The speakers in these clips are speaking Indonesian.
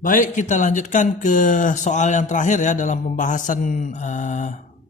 Baik, kita lanjutkan ke soal yang terakhir ya dalam pembahasan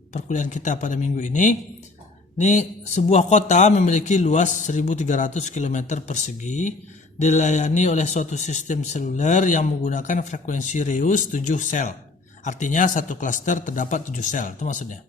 perkuliahan kita pada minggu ini. Ini sebuah kota memiliki luas 1.300 km persegi, dilayani oleh suatu sistem seluler yang menggunakan frekuensi Reus 7 sel. Artinya satu klaster terdapat 7 sel, itu maksudnya.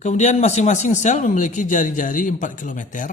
Kemudian masing-masing sel memiliki jari-jari 4 km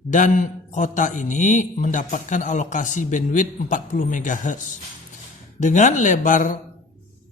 dan kota ini mendapatkan alokasi bandwidth 40 MHz. Dengan lebar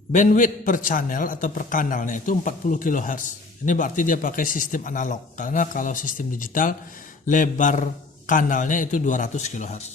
bandwidth per channel atau per kanalnya itu 40 kHz. Ini berarti dia pakai sistem analog. Karena kalau sistem digital lebar kanalnya itu 200 kHz.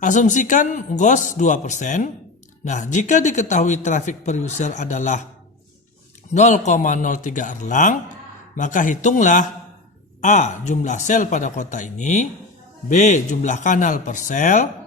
Asumsikan GOS 2%. Nah, jika diketahui traffic per user adalah 0,03 erlang, maka hitunglah A. jumlah sel pada kota ini, B. jumlah kanal per sel,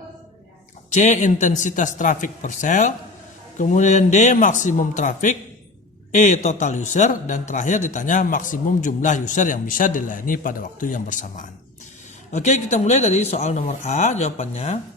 C. intensitas traffic per sel, kemudian D. maksimum traffic, E. total user, dan terakhir ditanya maksimum jumlah user yang bisa dilayani pada waktu yang bersamaan. Oke, kita mulai dari soal nomor A. Jawabannya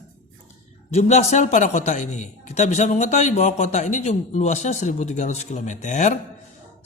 jumlah sel pada kota ini. Kita bisa mengetahui bahwa kota ini luasnya 1.300 km.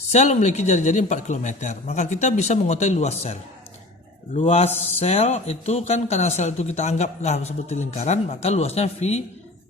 Sel memiliki jari-jari 4 km. Maka kita bisa mengetahui luas sel. Luas sel itu kan karena sel itu kita anggaplah seperti lingkaran, maka luasnya V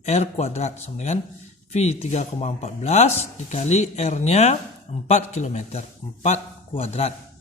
R kuadrat sama dengan V 3,14 dikali R-nya 4 km, 4 kuadrat.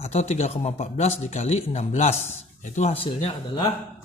Atau 3,14 dikali 16. Itu hasilnya adalah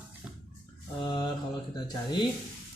kalau kita cari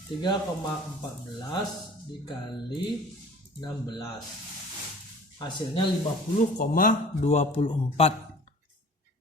3,14 dikali 16. Hasilnya 50,24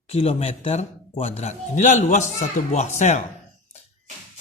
km kuadrat. Inilah luas satu buah sel.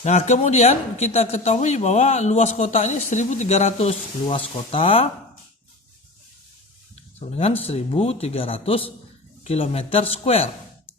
Nah, kemudian kita ketahui bahwa luas kota ini 1.300. Luas kota sama dengan 1.300 km square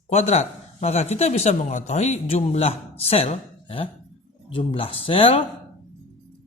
kuadrat. Maka kita bisa mengetahui jumlah sel ya. Jumlah sel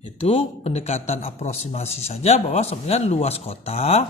itu pendekatan aproksimasi saja bahwa sebenarnya luas kota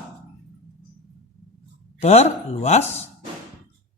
per luas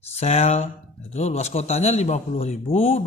sel. Itu luas kotanya 50.200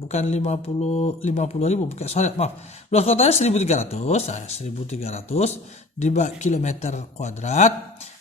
bukan 50.000 bukan, sorry, maaf. Luas kotanya 1.300 km kuadrat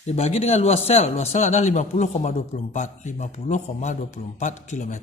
dibagi dengan luas sel. Luas sel adalah 50,24 km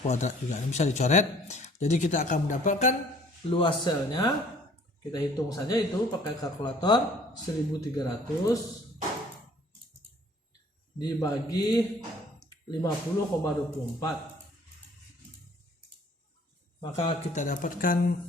kuadrat juga. Ini bisa dicoret. Jadi kita akan mendapatkan luas selnya, kita hitung saja itu pakai kalkulator, 1.300 dibagi 50,24. Maka kita dapatkan,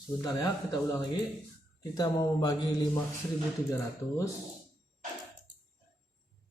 sebentar ya, kita ulang lagi. Kita mau membagi 1.300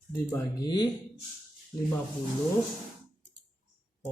dibagi 50,24.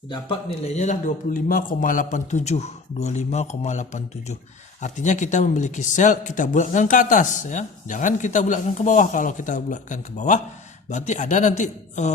Dapat nilainya adalah 25,87. Artinya kita memiliki sel, kita bulatkan ke atas ya. Jangan kita bulatkan ke bawah. Kalau kita bulatkan ke bawah, berarti ada nanti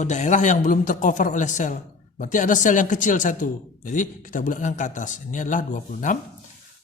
daerah yang belum tercover oleh sel. Berarti ada sel yang kecil satu. Jadi kita bulatkan ke atas. Ini adalah 26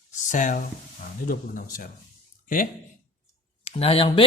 sel. Nah, ini 26 sel. Oke. Nah, yang B,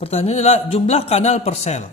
pertanyaannya adalah jumlah kanal per sel.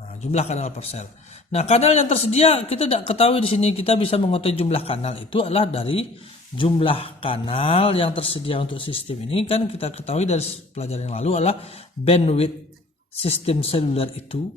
Nah, jumlah kanal per sel. Nah, kanal yang tersedia kita tidak ketahui di sini. Kita bisa mengetahui jumlah kanal itu adalah dari jumlah kanal yang tersedia untuk sistem ini. Kan kita ketahui dari pelajaran yang lalu adalah bandwidth sistem seluler itu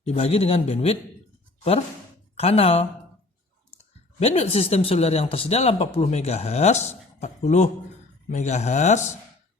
dibagi dengan bandwidth per kanal. Bandwidth sistem seluler yang tersedia adalah 40 MHz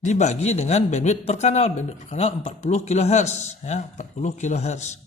dibagi dengan bandwidth per kanal. Bandwidth per kanal 40 kHz ya, 40 kHz.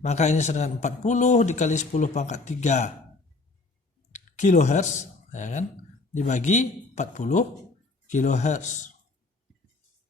Maka ini sama dengan 40 dikali 10 pangkat 3 kHz ya kan, dibagi 40 kHz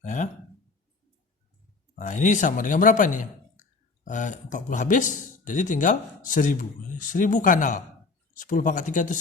ya. Nah, ini sama dengan berapa ini? 40 habis, jadi tinggal 1000 kanal. 10 pangkat 3 itu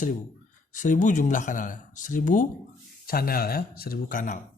1000 jumlah kanalnya, 1000 channel ya, 1000 kanal.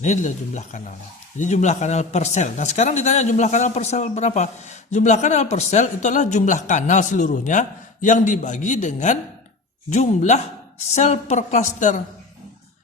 Ini adalah jumlah kanal. Jadi jumlah kanal per sel. Nah, sekarang ditanya jumlah kanal per sel berapa? Jumlah kanal per sel itu adalah jumlah kanal seluruhnya yang dibagi dengan jumlah sel per klaster.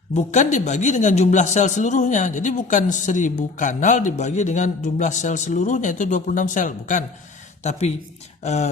bukan dibagi dengan jumlah sel seluruhnya. Jadi bukan 1000 kanal dibagi dengan jumlah sel seluruhnya itu 26 sel, bukan. Tapi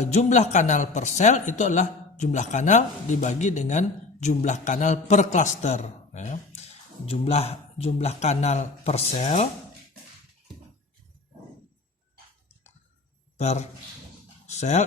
jumlah kanal per sel itu adalah jumlah kanal dibagi dengan jumlah kanal per klaster. Ya. Jumlah kanal per sel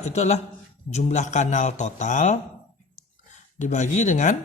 itu adalah jumlah kanal total dibagi dengan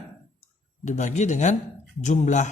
jumlah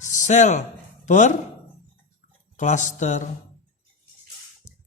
sel per klaster.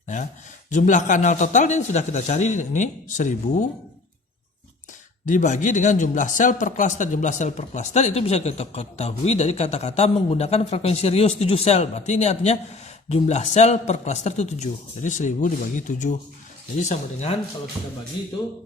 Ya. Jumlah kanal total ini sudah kita cari, ini 1000 dibagi dengan jumlah sel per klaster. Jumlah sel per klaster itu bisa kita ketahui dari kata-kata menggunakan frekuensi Rius 7 sel. Berarti ini artinya jumlah sel per klaster itu 7. Jadi 1000 dibagi 7. Jadi sama dengan kalau kita bagi itu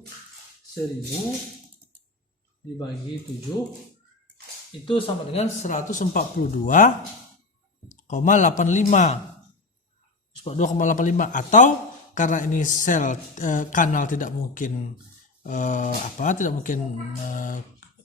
1000 dibagi 7 itu sama dengan 142,85. 142,85, atau karena ini sel kanal tidak mungkin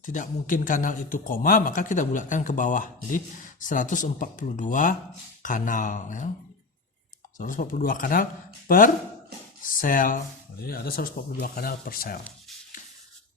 tidak mungkin kanal itu koma, maka kita bulatkan ke bawah. Jadi 142 kanal ya. 142 kanal per sel. Jadi ada 142 kanal per sel.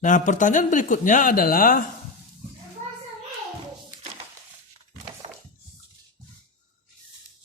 Nah, pertanyaan berikutnya adalah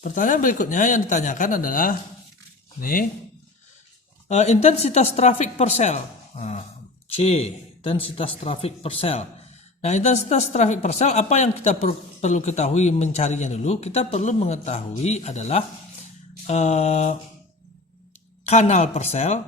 yang ditanyakan adalah ini intensitas trafik per sel. C, intensitas trafik per sel. Nah, intensitas trafik per sel apa yang kita perlu ketahui mencarinya dulu? Kita perlu mengetahui adalah kanal per sel.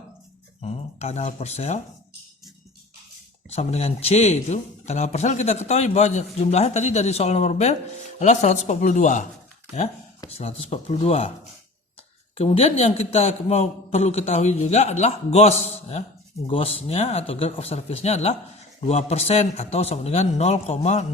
Kanal per sel sama dengan C itu. Kanal per sel kita ketahui bahwa jumlahnya tadi dari soal nomor B adalah 142 ya, 142. Kemudian yang kita perlu ketahui juga adalah GOS ya. GOS-nya atau grade of service-nya adalah 2% atau sama dengan 0,02.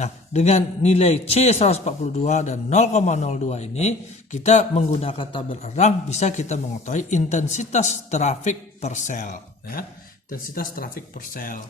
Nah, dengan nilai C 142 dan 0,02 ini kita menggunakan tabel Erlang bisa kita mengetahui intensitas trafik per sel ya. Intensitas trafik per sel.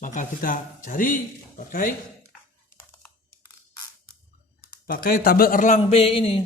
Maka kita cari pakai tabel Erlang B ini.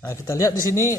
Nah, kita lihat di sini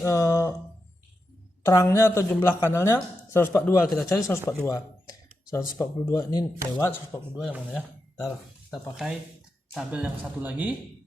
terangnya atau jumlah kanalnya 142. Kita cari 142 ini lewat 142 yang mana ya? Ntar kita pakai tabel yang satu lagi.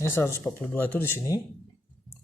Ini 142 itu di sini.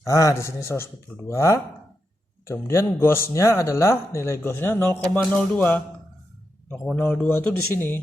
Di sini 142. Kemudian GOS-nya adalah nilai GOS-nya 0,02. 0,02 itu di sini.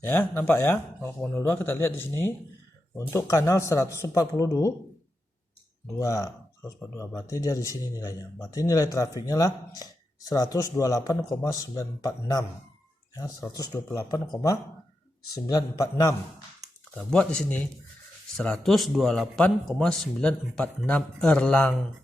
Ya, nampak ya? 0,02 kita lihat di sini untuk kanal 142. 142 berarti dia di sini nilainya. Berarti nilai trafiknya lah 128,946. Ya, 128,946. Kita buat di sini 128,946 Erlang.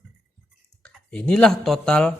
Inilah total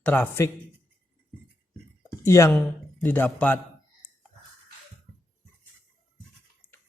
trafik yang didapat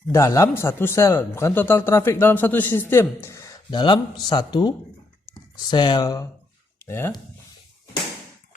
dalam satu sel, bukan total trafik dalam satu sistem, dalam satu sel ya.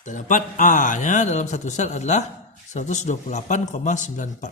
Kita dapat A-nya dalam satu sel adalah 128,946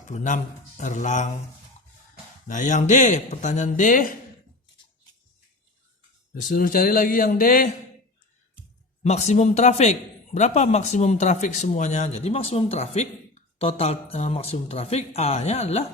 Erlang. Nah, yang D, pertanyaan D disuruh cari lagi yang D, maksimum trafik. Berapa maksimum trafik semuanya? Jadi maksimum trafik total maksimum trafik A-nya adalah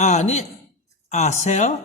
A ini A sel,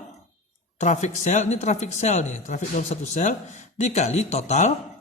trafik sel, ini trafik sel nih, trafik dalam satu sel dikali total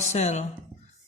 sel.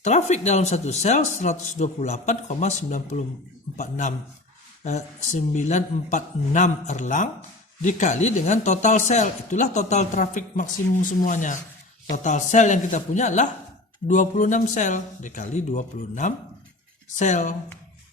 Trafik dalam satu sel 128,946 Erlang dikali dengan total sel. Itulah total trafik maksimum semuanya. Total sel yang kita punya adalah 26 sel dikali 26 sel.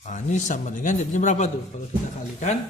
Nah, ini sama dengan jadinya berapa tuh? Kalau kita kalikan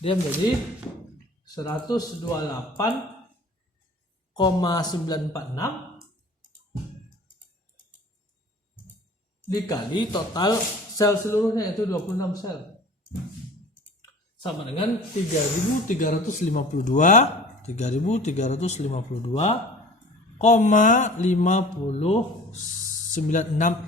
dia menjadi 128,946 dikali total sel seluruhnya yaitu 26 sel. Sama dengan 3.352,59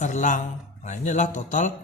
Erlang. Nah, ini adalah total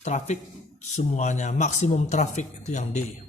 traffic semuanya, maksimum traffic itu yang D.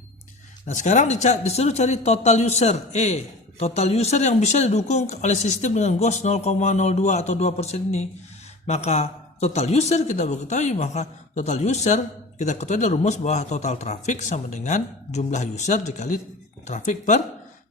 Nah, sekarang disuruh cari total user E. Total user yang bisa didukung oleh sistem dengan GOS 0,02 atau 2% ini. Maka total user kita ketahui, maka total user kita ketahui dari rumus bahwa total traffic sama dengan jumlah user dikali traffic per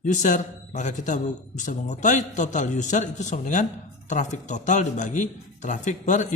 user. Maka kita bisa mengetahui total user itu sama dengan traffic total dibagi traffic per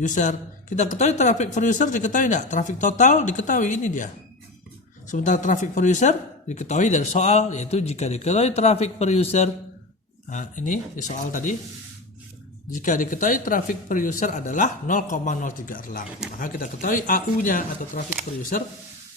user. Kita ketahui traffic per user diketahui tidak? Traffic total diketahui, ini dia. Sementara traffic per user diketahui dari soal, yaitu jika diketahui traffic per user, nah ini di soal tadi, jika diketahui traffic per user adalah 0,03 Erlang, maka kita ketahui AU-nya atau traffic per user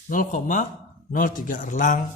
0,03 Erlang.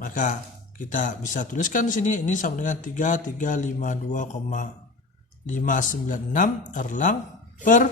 Maka kita bisa tuliskan di sini, ini sama dengan 3352,596 Erlang per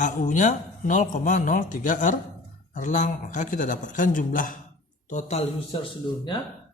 AU-nya 0,03 Erlang. Maka kita dapatkan jumlah total user seluruhnya,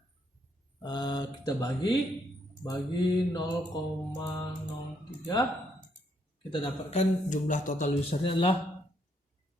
kita bagi 0,03, kita dapatkan jumlah total usernya adalah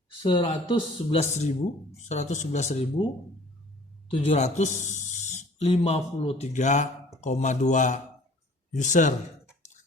111.753,2 user.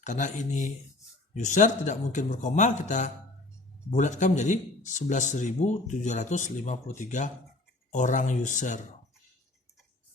Karena ini user tidak mungkin berkoma, kita bulatkan menjadi 11.753 orang user.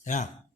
Ya.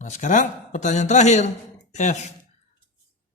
Nah, sekarang pertanyaan terakhir, F.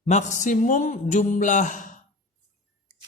Maksimum jumlah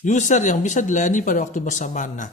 user yang bisa dilayani pada waktu bersamaan. Nah,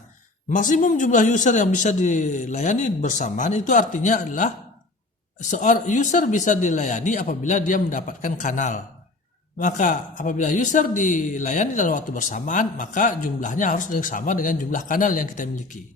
maksimum jumlah user yang bisa dilayani bersamaan itu artinya adalah seorang user bisa dilayani apabila dia mendapatkan kanal. Maka apabila user dilayani dalam waktu bersamaan, maka jumlahnya harus sama dengan jumlah kanal yang kita miliki.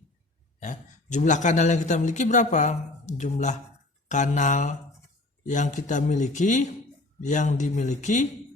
Ya, jumlah kanal yang kita miliki berapa? Jumlah kanal yang kita miliki, yang dimiliki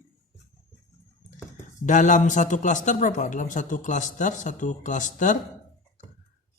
dalam satu klaster berapa? Dalam satu klaster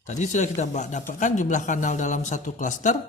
tadi sudah kita dapatkan jumlah kanal dalam satu klaster,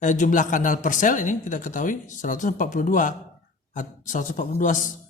jumlah kanal per sel ini kita ketahui 142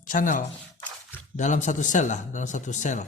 channel dalam satu sel lah, dalam satu sel.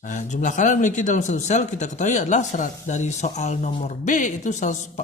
Nah, jumlah kanal memiliki dalam satu sel kita ketahui adalah dari soal nomor B itu 142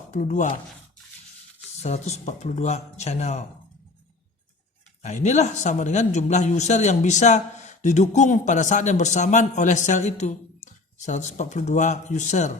channel. Nah, inilah sama dengan jumlah user yang bisa didukung pada saat yang bersamaan oleh sel itu, 142 user.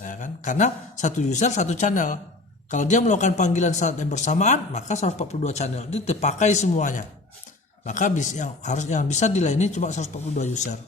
Ya kan? Karena satu user satu channel. Kalau dia melakukan panggilan saat yang bersamaan, maka 142 channel itu terpakai semuanya. Maka yang bisa dilayani cuma 142 user.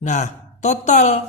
Nah, total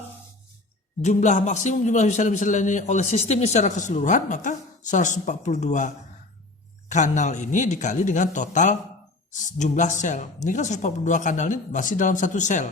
maksimum jumlah user yang bisa dilayani oleh sistem ini secara keseluruhan, maka 142 kanal ini dikali dengan total jumlah sel. Ini kan 142 kanal ini masih dalam satu sel.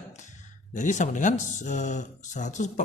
Jadi sama dengan 142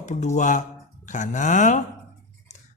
kanal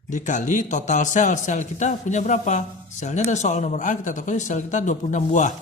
dikali total sel. Sel kita punya berapa? Selnya dari soal nomor A kita tahu sel kita 26 buah.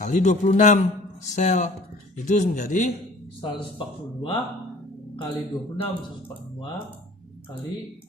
Kali 26 sel itu menjadi 142 kali 26, 142 kali